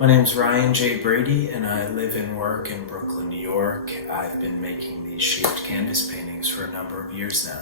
My name's Ryan J. Brady, and I live and work in Brooklyn, New York. I've been making these shaped canvas paintings for a number of years now.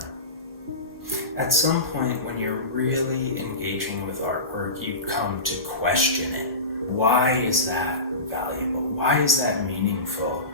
At some point when you're really engaging with artwork, you come to question it. Why is that valuable? Why is that meaningful?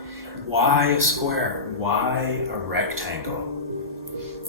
Why a square? Why a rectangle?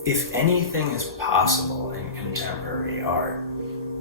If anything is possible in contemporary art,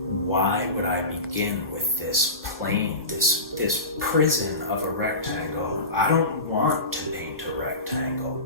why would I begin with this plane, this prison of a rectangle? I don't want to paint a rectangle.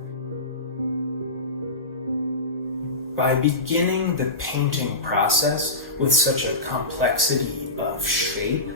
By beginning the painting process with such a complexity of shape,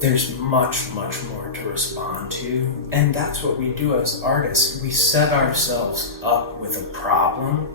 there's much more to respond to. And that's what we do as artists. We set ourselves up with a problem,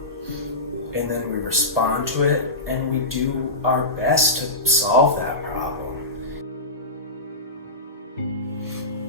and then we respond to it, and we do our best to solve that problem.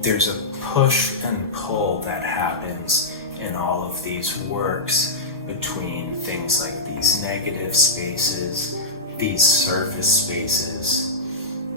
There's a push and pull that happens in all of these works between things like these negative spaces, these surface spaces,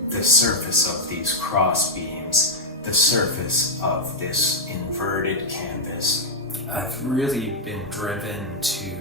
the surface of these cross beams, the surface of this inverted canvas. I've really been driven to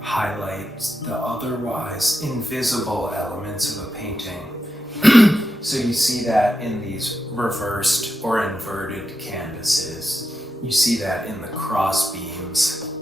highlight the otherwise invisible elements of a painting. So you see that in these reversed or inverted canvases. You see that in the cross beams.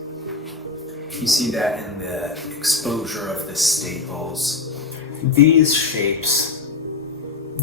You see that in the exposure of the staples. These shapes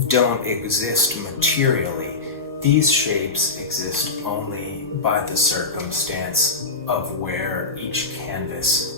don't exist materially. These shapes exist only by the circumstance of where each canvas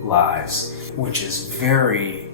lies, which is very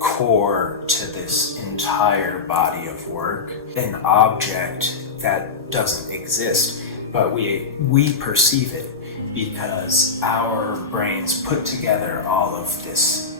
core to this entire body of work. An object that doesn't exist, but we perceive it because our brains put together all of this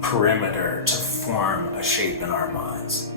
perimeter to form a shape in our minds.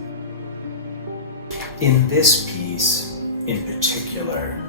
In this piece in particular,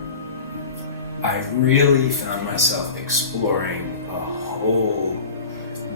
I really found myself exploring a whole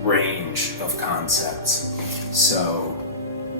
range of concepts. So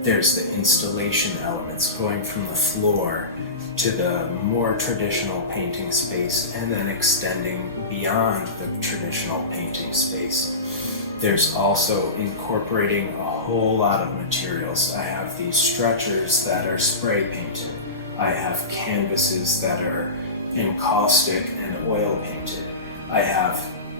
there's the installation elements going from the floor to the more traditional painting space and then extending beyond the traditional painting space. There's also incorporating a whole lot of materials. I have these stretchers that are spray painted. I have canvases that are encaustic and oil painted. I have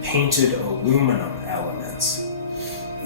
painted aluminum elements.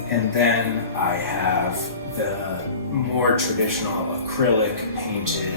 And then I have the more traditional acrylic painted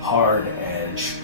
hard edge.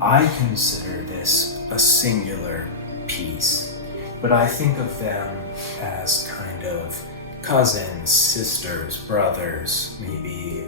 I consider this a singular piece, but I think of them as kind of cousins, sisters, brothers, maybe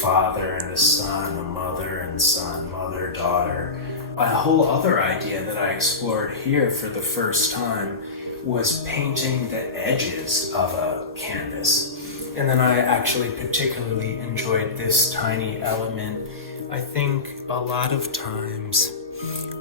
father and a son, a mother and son, mother, daughter. A whole other idea that I explored here for the first time was painting the edges of a canvas. And then I actually particularly enjoyed this tiny element. I think a lot of times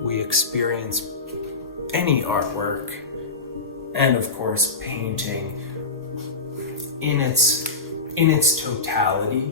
we experience any artwork, and of course painting, in its totality.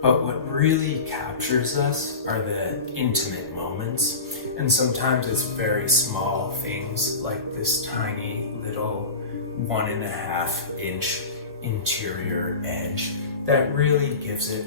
But what really captures us are the intimate moments. And sometimes it's very small things like this tiny little 1.5 inch interior edge that really gives it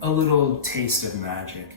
a little taste of magic.